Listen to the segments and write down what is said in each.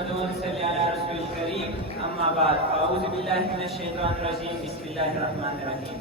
محمد صلی اللہ رسول کریم اما بعد اعوذ باللہ من الشیطان الرجیم بسم اللہ الرحمن الرحیم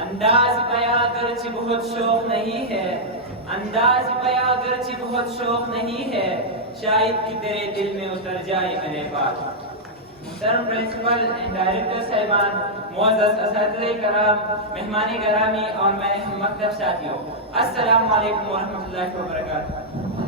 انداز بیاں گرچہ بہت شوق نہیں ہے انداز بیاں گرچہ بہت شوق نہیں ہے شاید کہ تیرے دل میں اتر جائے میرے بات محترم پرنسپل اینڈ ڈائریکٹر صاحبان معزز اساتذہ کرام مہمان گرامی اور میرے ہم مکتب ساتھیوں السلام علیکم ورحمۃ اللہ وبرکاتہ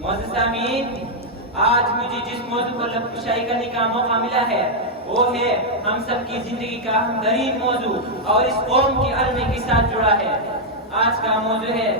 معزز سامعین آج مجھے جس موضوع پر لب کشائی کرنے کا موقع ملا ہے وہ ہے ہم سب کی زندگی کا اہم ترین موضوع اور اس قوم کی علم کے ساتھ جڑا ہے آج کا موضوع ہے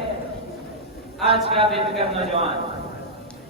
آج کا بے فکر نوجوان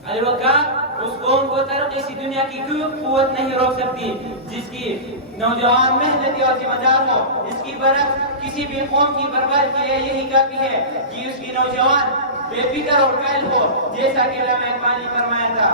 الوقت اس قوم کو ترقی سی دنیا کی کوئی قوت نہیں روک سکتی جس کی نوجوان محنتی اور ذمہ دار ہو اس کی برکت کسی بھی قوم کی برباد کے لیے یہی کافی ہے کہ اس کی نوجوان بے فکر اور قائل ہو جیسا کہ علامہ اقبال نے فرمایا تھا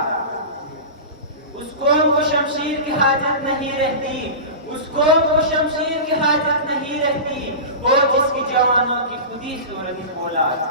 اس قوم کو شمشیر کی حاجت نہیں رہتی اس قوم کو شمشیر کی حاجت نہیں رہتی وہ جس کی جوانوں کی خودی صورت اولاد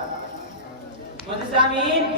متسامعین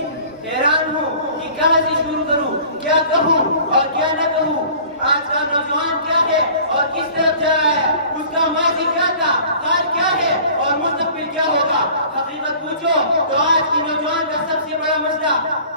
حیران ہوں کہ کہاں سے شروع کروں کیا کہوں اور کیا نہ کہوں آج کا نوجوان کیا ہے اور کس طرف جا رہا ہے اس کا ماضی کیا تھا حال کیا ہے اور مستقبل کیا ہوگا حقیقت پوچھو تو آج کی نوجوان کا سب سے بڑا مسئلہ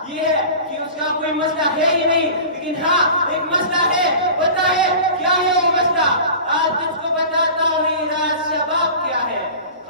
یہ ہے کہ اس کا کوئی مسئلہ ہے ہی نہیں لیکن ہاں ایک مسئلہ ہے پتہ ہے کیا ہے وہ مسئلہ آج تجھ کو بتاتا ہوں یہ راز شباب کیا ہے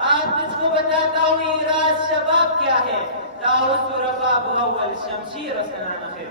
آج تجھ کو بتاتا ہوں یہ راز شباب کیا ہے تاؤس رباب اول شمشیر سنانا ہے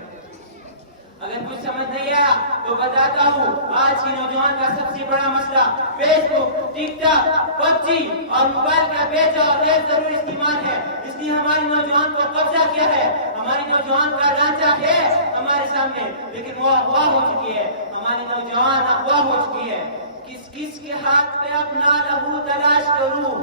اگر کچھ سمجھ نہیں آیا تو بتاتا ہوں آج کی نوجوان کا سب سے بڑا مسئلہ فیس بک ٹک ٹاک پب جی اور موبائل کا بیچ اور غیر ضروری استعمال ہے اس لیے ہماری نوجوان کو قبضہ کیا ہے ہماری نوجوان کا ڈھانچہ ہے ہمارے سامنے لیکن وہ اغوا ہو چکی ہے ہماری نوجوان اغوا ہو چکی ہے کس کس کے ہاتھ پہ اپنا لہو تلاش کروں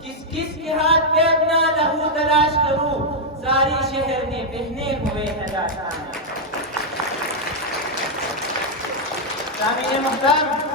کس کس کے ہاتھ پہ اپنا لہو تلاش کروں ساری شہر میں بہنے ہوئے ہیں داستان سامعین محترم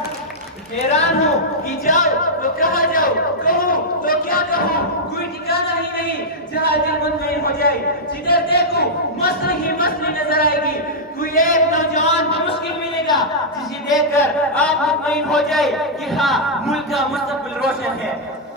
حیران ہوں کہ جاؤ تو کہاں جاؤ کہوں تو کیا کہوں کوئی ٹھکانہ ہی نہیں جہاں دل مطمئن ہو جائے جدھر دیکھوں مسئلہ ہی مسئلہ نظر آئے گی کوئی ایک نوجوان بمشکل ملے گا جسے دیکھ کر آپ مطمئن ہو جائے کہ ہاں ملک کا مستقبل روشن ہے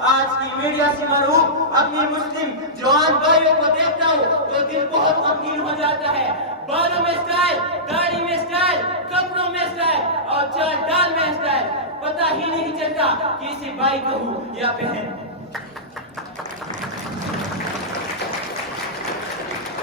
آج کی میڈیا سے معروف اپنی مسلم جوان بھائیوں کو دیکھتا ہوں تو دل بہت غمگین ہو جاتا ہے بالوں میں اسٹائل داڑھی میں اسٹائل کپڑوں میں اسٹائل اور چال ڈال میں اسٹائل پتہ ہی نہیں چلتا کہ اسے بھائی کہوں یا بہن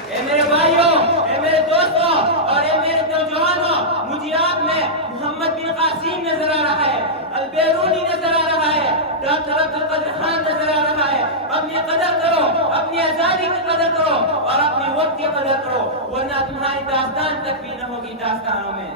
اے میرے بھائیوں اے میرے دوستوں اور اے میرے نوجوانوں مجھے آپ میں محمد بن قاسم نظر آ رہا ہے البیرونی نظر آ رہا ہے ڈاکٹر عبدالقادر خان نظر آ رہا ہے اپنی قدر کرو اپنی آزادی کی قدر کرو اور اپنی وقت کی قدر کرو ورنہ تمہاری داستان تک بھی نہ ہوگی داستانوں میں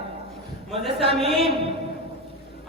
معزز سامعین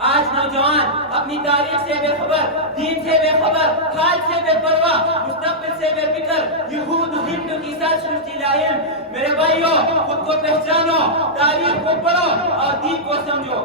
آج نوجوان اپنی تاریخ سے بے خبر دین سے بے خبر حال سے بے پرواہ مستقبل سے بے فکر یہود ہند کی ساتھ سلسلہ العلم میرے بھائیوں خود کو پہچانو تاریخ کو پڑھو اور دین کو سمجھو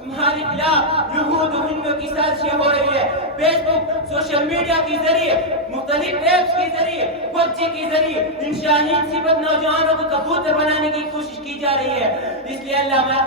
تمہارے خلاف یہود و ہندو کی سازشیں ہو رہی ہے فیس بک سوشل میڈیا کے ذریعے مختلف ایپس کے ذریعے بچے کے ذریعے ان شاہین صفت نوجوانوں کو کبوتر بنانے کی کوشش کی جا رہی ہے اس لیے علامہ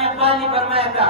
اقبال نے فرمایا تھا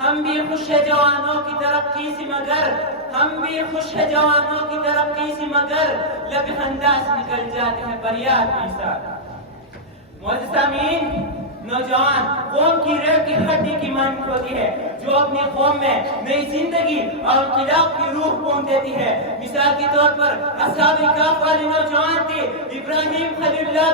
ہم بھی خوش ہے جوانوں کی ترقی سے مگر ہم بھی خوش ہے جوانوں کی ترقی سے مگر لب انداز نکل جاتے ہیں فریاد کے ساتھ معزز سامعین نوجوان قوم کی ریڑھ کی ہڈی کی مانند ہوتی ہے جو اپنی قوم میں نئی زندگی اور انقلاب کی روح پونپ دیتی ہے مثال کے طور پر اصحاب کہف والے نوجوان تھے ابراہیم خلیل اللہ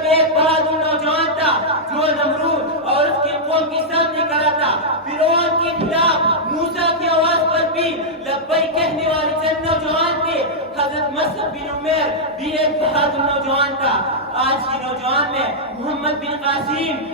بھی ایک بہادر نوجوان تھا جو نمرود اور اس کی قوم کے سامنے کھڑا تھا فرعون کے خلاف موسیٰ کی آواز پر بھی لبیک کہنے والے چند نوجوان تھے حضرت مصعب بن عمیر بھی ایک بہادر نوجوان تھا آج کی نوجوان میں محمد بن قاسم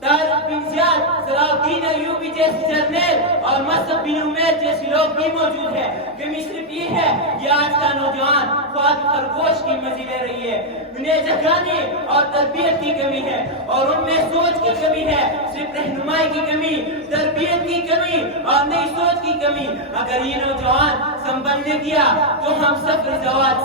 طارق بن زیاد صلاح الدین ایوبی جیسے جرنیل اور مصعب بن عمیر جیسے لوگ بھی موجود ہیں کمی صرف یہ ہے کہ آج کا نوجوان خواب خرگوش کی مزے لے رہی ہے انہیں جگانے اور تربیت کی کمی ہے اور ان میں سوچ کی کمی ہے صرف رہنمائی کی کمی تربیت کی کمی اور نئی سوچ کی کمی اگر یہ نوجوان سنبھلنے دیا تو ہم سفر زوال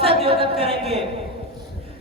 صدیوں تک کریں گے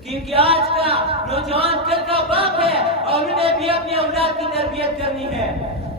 کیونکہ آج کا نوجوان کل کا باپ ہے اور انہیں بھی اپنی اولاد کی تربیت کرنی ہے۔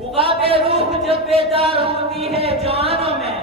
عقاب روح جب بیدار ہوتی ہے جوانوں میں،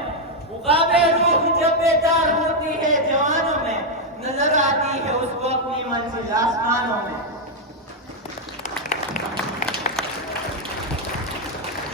عقاب روح جب بیدار ہوتی ہے جوانوں میں، نظر آتی ہے اس کو اپنی منزل آسمانوں میں۔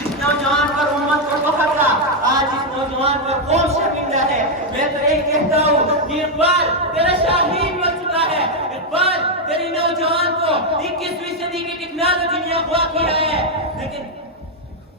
اس نوجوان پر امت کو فخر تھا، آج اس نوجوان پر قوم شرمندہ ہے۔ میں تو یہی کہتا ہوں کہ اقبال تیرا شاہین بن چکا ہے، اقبال تیری نوجوان کو 21ویں صدی کی ٹیکنالوجی نے اغوا کیا ہے، لیکن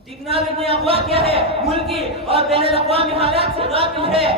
ٹیکنالوجی نے اغوا کیا ہے، ملکی اور بین الاقوامی حالات سے غافل ہے۔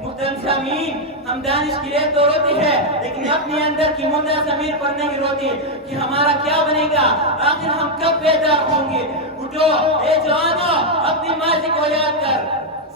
محترم سامعین، ہم دانش کی ریت تو روتی ہے لیکن اپنے اندر کی مردہ ضمیر پر نہیں روتی کہ ہمارا کیا بنے گا، آخر ہم کب بیدار ہوں گے۔ اٹھو اے جوانوں، اپنی ماضی کو یاد کر،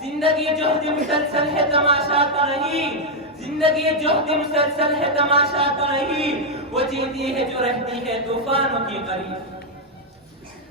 زندگی جہد مسلسل ہے تماشا تو نہیں، زندگی جہد مسلسل ہے تماشا تو نہیں، وہ جیتی ہے جو رہتی ہے طوفانوں کی قریب۔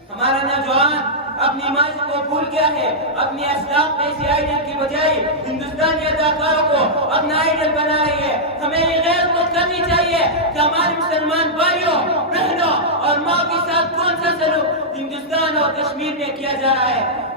ہمارا نوجوان اپنی ماضی کو بھول گیا ہے، اپنی اسلاف میں سے آئیڈل کی بجائے ہندوستانی اداکاروں کو اپنا آئیڈل بنا رہی ہے۔ ہمیں یہ غیر تو کرنی چاہیے کہ ہمارے مسلمان بھائیوں، بہنوں اور ماں کے ساتھ کون سا سلوک ہندوستان اور کشمیر میں کیا جا رہا ہے۔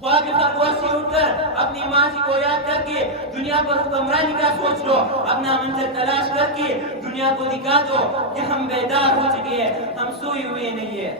خواب خرگوش سے اٹھ کر اپنی ماضی کو یاد کر کے دنیا پر حکمرانی کا سوچ لو، اپنا منزل تلاش کر کے دنیا کو دکھا دو کہ ہم بیدار ہو چکے ہیں، ہم سوئے ہوئے نہیں ہیں۔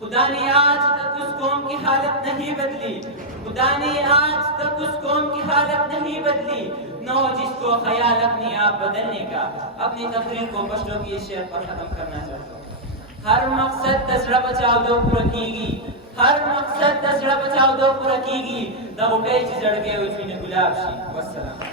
خدا نے آج تک اس قوم کی حالت نہیں بدلی، خدا نے آج تک اس قوم کی حالت نہیں بدلی، نہ ہو جس کو خیال اپنی آپ بدلنے کا۔ اپنی تقریر کو پشتوں کی اس شعر پر ختم کرنا چاہتا ہوں۔ ہر مقصد تسرہ بچاؤ دو پورا کی گی، ہر مقصد تسرہ بچاؤ دو پورا کی گی، نہ اٹھے چی زڑکے ہوئی چونے گلاب شی۔ والسلام۔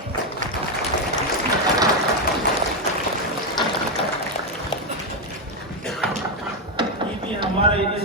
ہمارے اس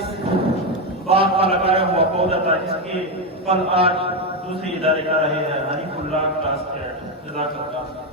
باغ کا لگایا ہوا پودا تھا جس کے پھل آج دوسری ادارے کا رہے ہیں، حنیف اللہ ٹرسٹ ہے۔ جزاک اللہ۔